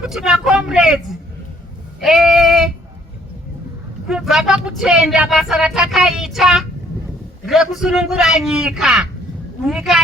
kuti macomrades kubva pakutenda basa ratakaita rekusunungura nyika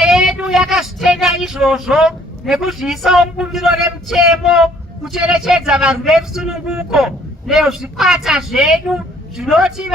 yedu yakazvitenda izvozvo nekuzviisawo mubumbiro remutemo kucherechedza vanhu verusununguko nezvikwata zvedu zvinoti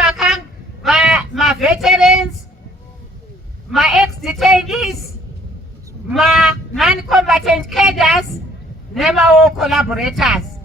maveterans, ma-ex-detainees, ma-non-combatant cadres nemawo collaborators.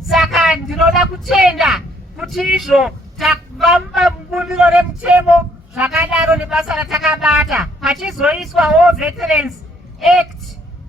Saka ndinoda kutenda kuti izvo takamba mubumbiro remutemo zvakadaro nebasa ratakabata pachizoiswawo Veterans Act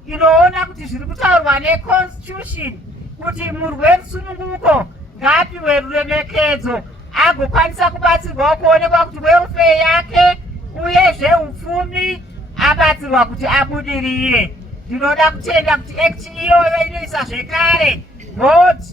inoona kuti zviri kutaurwa neconstitution kuti murwi werusununguko ngaapiwe ruremekedzo agokwanisa kubatsirwawo kuonekwa kuti welfare yake uyezve upfumi abatsirwa kuti abudirire. Ndinoda kutenda kuti act iyoyo inoisa zvekare board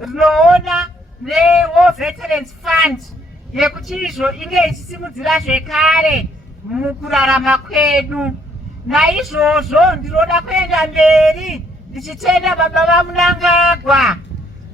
rinoona newo Veterans Fund yekuti izvo inge ichisimudzira zvekare mukurarama kwedu. Naizvozvo ndinoda kuenda mberi ndichitenda baba vaMunangagwa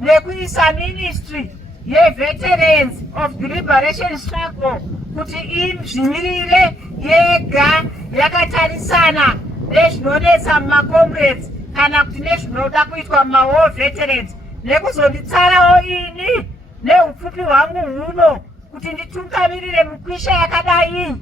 nekuisa Ministry yeVeterans of the Liberation Struggle kuti izvimirire yega yakatarisana nezvinonetsa mumacomrades kana kuti nezvinoda kuitwa mumawo veterans, nekuzonditsarawo ini neupfupi hwangu huno kuti nditungamirire mukwisha yakadai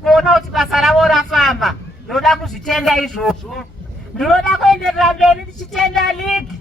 kuona kuti basa ravo rafamba. Ndinoda kuzvitenda izvozvo. Ndinoda kuenderera mberi ndichitenda league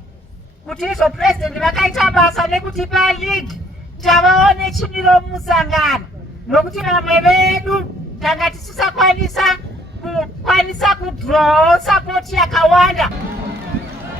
kuti izvo president vakaita basa nekutipa league tavawo nechimiro musangano, nokuti vamwe vedu tanga tisisakwanisa kudhrowa support yakawanda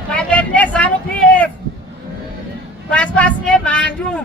pamberi neZANU PF pasi nemhandu.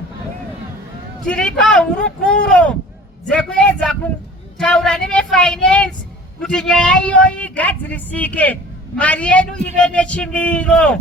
Tiri pahurukuro dzekuedza kutaura nevefinance kuti nyaya iyo igadzirisike, mari yedu ive nechimiro.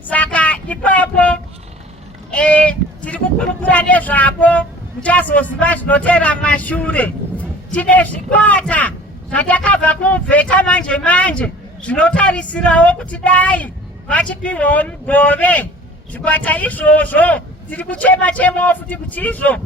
Saka ipapo tiri kukurukura nezvapo muchazoziva zvinotera mashure. Tine zvikwata zvatakabva kubveta manje zvinotarisirawo kuti dai vachipiwawo mugove. Zvikwata izvozvo tiri kuchema futi kuti izvo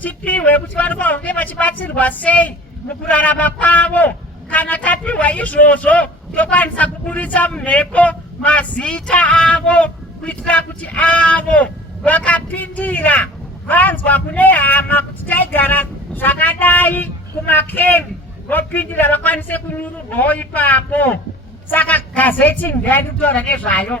tipiwe kuti vanofanira kunge vachibatsirwa sei mukurarama kwavo. Kana tapiwa izvozvo tokwanisa kuburitsa mumhepo mazita avo kuitira kuti avo vakapindira vanzwa kune hama kuti taigara zvakadai kumakembi vopindira vakwanise kunyururwawo ipapo. Saka gazeti ndiyani kutaura nezvayo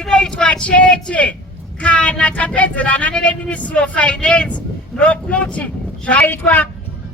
inoitwa chete kana tapedzerana neveministry of finance, nokuti zvaitwa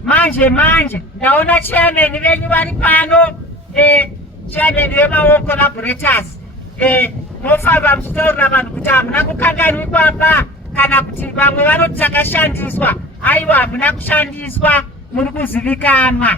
manje. Ndaona chairman venyu vari pano, chairman vemawo collaborators, mofamba muchitaurira vanhu kuti hamuna kukanganwikwa pa kana kuti vamwe vanoti takashandiswa. Aiwa, hamuna kushandiswa, muri kuzivikanwa.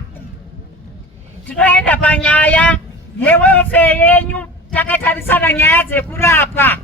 Tinoenda panyaya yewelfare yenyu. Takatarisana nyaya dzekurapa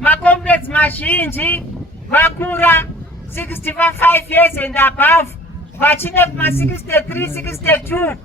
macomrades mazhinji vakura 65 years and above, vachine kuma 63, 62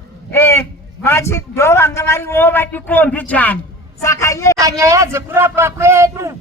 ndo vanga variwo vadikombi jani. Saka yeka nyaya dzekurapa kwedu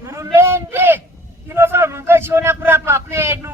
hurumende inofanirwa kunge ichiona kurapa kwedu,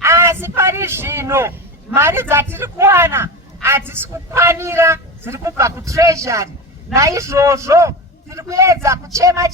asi pari zvino mari dzatiri kuwana hadzisi kukwanira, dziri kubva kutreasury. Naizvozvo tiri kuedza kuchema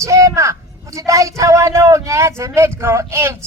kuti dai tawanawo nyaya dzemedical aid,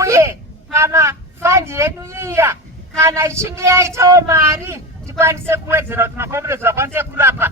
uye pamafandi yedu iya kana ichinge yaitawo mari tikwanise kuwedzera kuti macomrades vakwanise kurapa.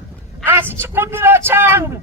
Asi chikumbiro changu,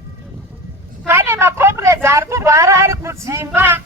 pane macomrades ari kurwara ari kudzimba,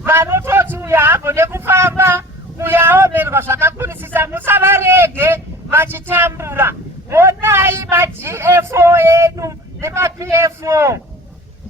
vanototi uya hagone kufamba, uya aomerwa zvakakurisisa. Musavarege vachitambura. Honai ma-DFO edu nema-PFO,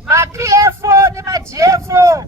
ma-PFO nema-DFO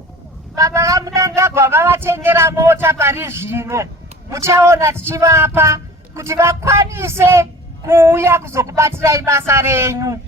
baba vaMunangagwa vavatengera mota pari zvino. Muchaona tichivapa kuti vakwanise kuuya kuzokubatirai basa renyu.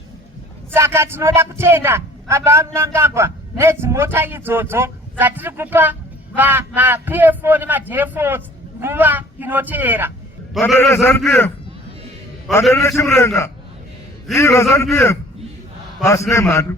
Saka tinoda kutenda baba vaMunangagwa nedzimota idzodzo dzatiri kupa ma-PFO nema-DFOs nguva inoteera. Bandera ZANU PF, bandera Chimurenga, viva ZANU PF. pasine mhando.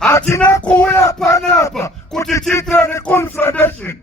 Hatina kuuya panapa kuti tiite neconfrontation.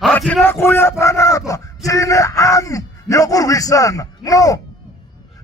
Hatina kuuya panapa tiine army yokurwisana. No.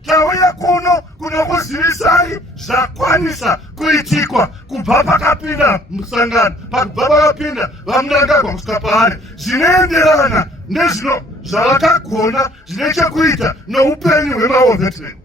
Tauya kuno kunokuzivisai zvakwanisa kuitikwa kubva pakapinda musangano, pakubva pakapinda vamunangagwa kusvika paari, zvinoenderana nezvino zvavakagona zvine chekuita noupenyu hwemawo veteran.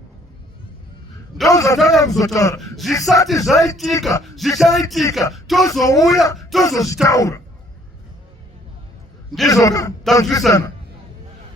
Ndo zvatanga kuzotaura. Zvisati zvaitika, zvichaitika, tozouya tozozvitaura. Ndizvo ka tanzwisana.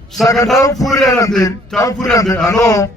Saka tamupfuurira mberi, halo.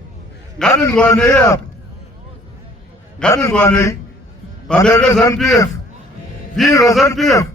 Nganindwanei apa? Nganindwanei? Pamberi ZANU-PF. Vhiri ZANU-PF.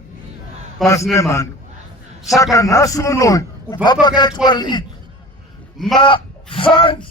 Pasine mhando. Saka nhasi munoyu kubva pakaitwa league, mafund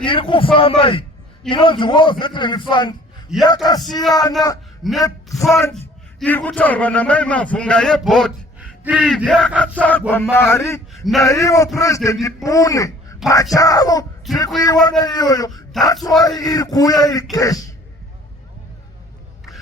iri kufamba iyi inonzi War Veteran Fund yakasiyana nefund iri kutaurwa naMai Mavhunga yebhodi. Iyi ndeyakatsvagwa mari naivo President Bune pachavo. Tiri kuiwana iyoyo. That's why iri kuuya iri cash.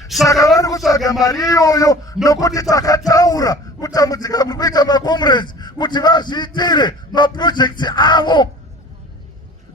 Saka vari kutsvaga mari iyoyo nokuti takataura kutambudzika muri kuita macomrades kuti vazviitire maprojects avo.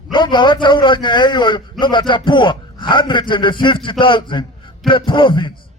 Nobva vataura nyaya iyoyo, nobva tapuwa 150,000 per province.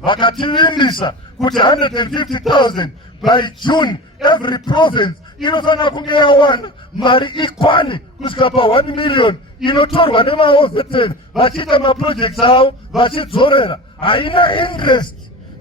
Vakativimbisa kuti 150,000 by June every province inofanira kunge yawana mari ikwane kusvika pa 1 million inotorwa nemawo veteran vachiita maprojects avo vachidzorera. Haina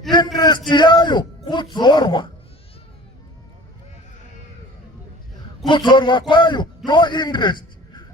interest yayo kudzorwa kwayo ndo interest.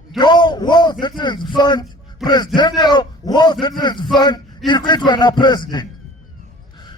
Ndo War Veterans Fund, Presidential War Veterans Fund iri kuitwa napresident.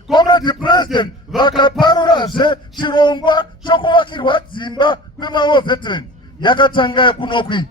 Comrade President vakaparurazve chirongwa chokuvakirwa dzimba kwemawo veteran. Yakatanga kunokwi,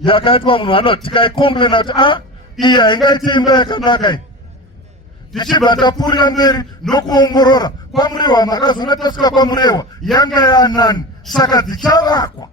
yakaitwa munhu anoti tikaikomplena kuti iyi haingaiti imba yakanaka iyi. Tichibva tapfuurira mberi nokuongorora kwaMurehwa, makazoona tasvika kwaMurehwa yanga yaanani, saka dzichavakwa.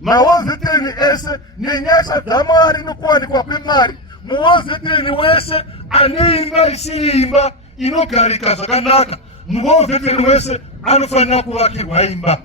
Mawo veteran ese nenyasha dzamari nokuwanikwa kwemari, muwo veteran wese ane imba isiri imba inogarika zvakanaka, muwo veteran wese anofanira kuvakirwa imba.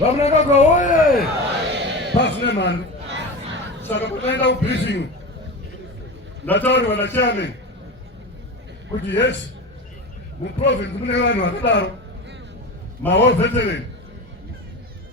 Vamunangagwa oye! Pasine mhando. Saka pataenda kubriefing ndatauriwa nachairman kuti yes, muprovince mune vanhu vakadaro, mawo veteran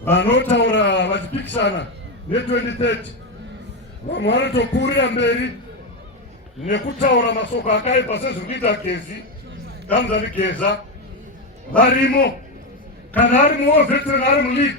vanotaura vachipikisana ne2030. Vamwe vanotopfuurira mberi nekutaura masoko akaipa sezvikuita Gezi, Damzani Geza, varimo. Kana ari muwo veteran ari muleague,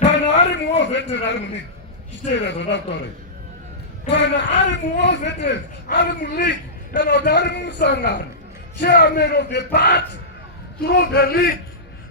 kana ari muwo veteran ari muleague, chiteera zvandakutaura. Kana ari muwo veteran ari muleague, kana kuti ari mumusangano, chairman of the party through the league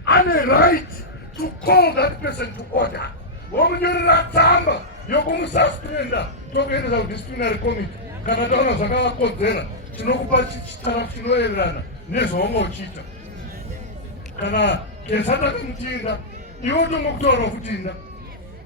ane right to call that person to order. Vomunyorera tsamba yokumususpenda tokuendesa kudisciplinary committee. Kana taona zvakavakodzera, tinokupa chitara chinoererana nezvaunga uchiita. Kana Geza takamutinda, iwe tongokutaura kutinda,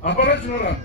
hapana chinoramba.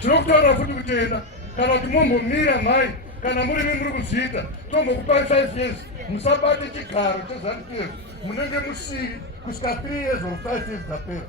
Tinokutaura futi kutenda, kana kuti mumbomira mhai, kana muri muri kuzviita, tombokupai 5 years, musabate chigaro cheZANU-PF, munenge musiri kusvika 3 years or 5 years dzapera.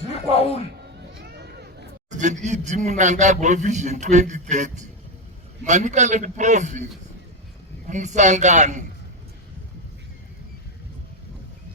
Zviri kwauri. President Munangagwa Vision 2030, Manicaland Province, kumusangano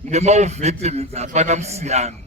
nemawo veterans hapana musiyano.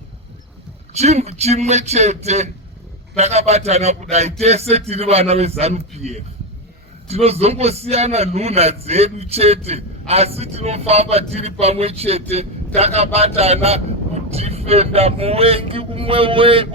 Chinhu chimwe chete takabatana kudai tese tiri vana veZANU-PF. Tinozongosiyana nhunha dzedu chete, asi tinofamba tiri pamwe chete takabatana kudifenda muvengi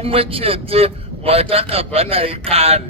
umwe chete watakabva naye kare.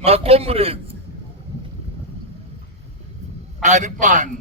Macomrades ari pano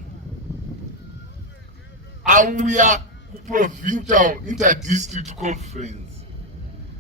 auya kuprovincial interdistrict conference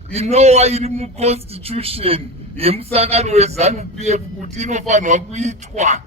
inowa iri muconstitution yemusangano weZANU-PF kuti inofanirwa kuitwa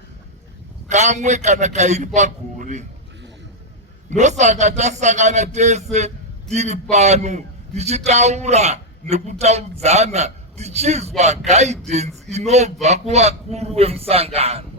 kamwe kana kairi pagore. Ndosaka tasangana tese tiri pano tichitaura nekutaudzana tichizwa guidance inobva kuvakuru vemusangano.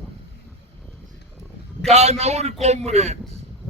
Kana uri comrade,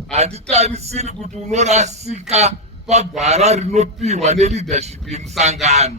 handitarisiri kuti unorasika pagwara rinopiwa neleadership yemusangano.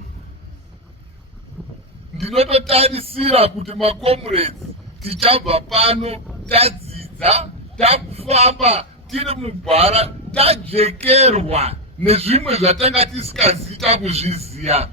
Ndinototarisira kuti macomrades tichabva pano tadzidza, takufamba tiri mugwara, tajekerwa nezvimwe zvatanga tisikazita kuzviziya.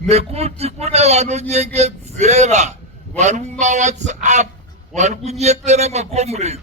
Nekuti kune vanonyengedzera vari mumawhatsapp vari kunyepera macomrades,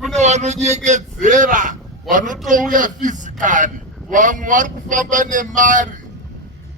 kune vanonyengedzera vanotouya fizikali, vamwe vari kufamba nemari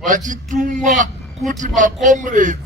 vachitumwa kuti macomrades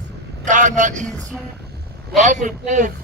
kana isu vamwe pofu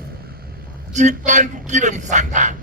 tipandukire musangano.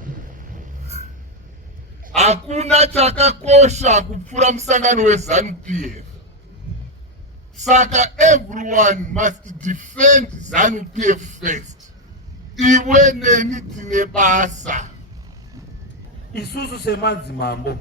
Hakuna chakakosha kupfuura musangano weZANU-PF. Saka everyone must defend ZANU-PF first. Iwe neni tine basa. Isusu semadzimambo,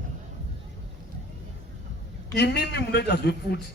imimi munoita zvepfuti,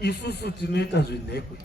isusu tinoita zvenhekwe.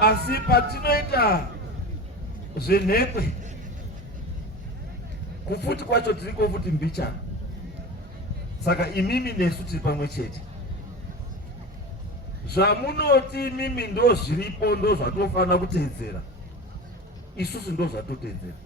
Asi patinoita zvenhekwe, kufuti kwacho tiriko futi mbichana. Saka imimi nesu tiri pamwe chete. Zvamunoti mimi ndo zviripo, ndo zvatofana kuteedzera, isusu ndo zvatoteedzera.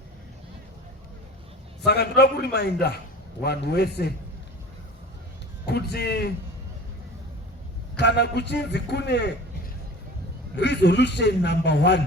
Saka ndoda kurimainda vanhu vese kuti kana kuchinzi kune resolution number 1,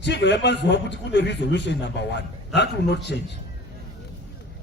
chibva yamazuva kuti kune resolution number 1, that will not change.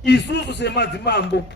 Isusu semadzimambo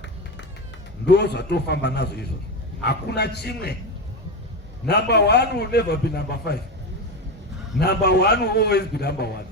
ndo zvatofamba nazvo izvozvo. Hakuna chimwe. Number 1 will never be number 5. Number 1 will always be number 1.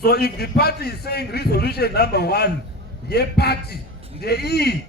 So if the party is saying resolution number 1, ye party, the E,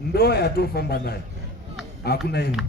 ndo yatofamba nayo. Hakuna imwe.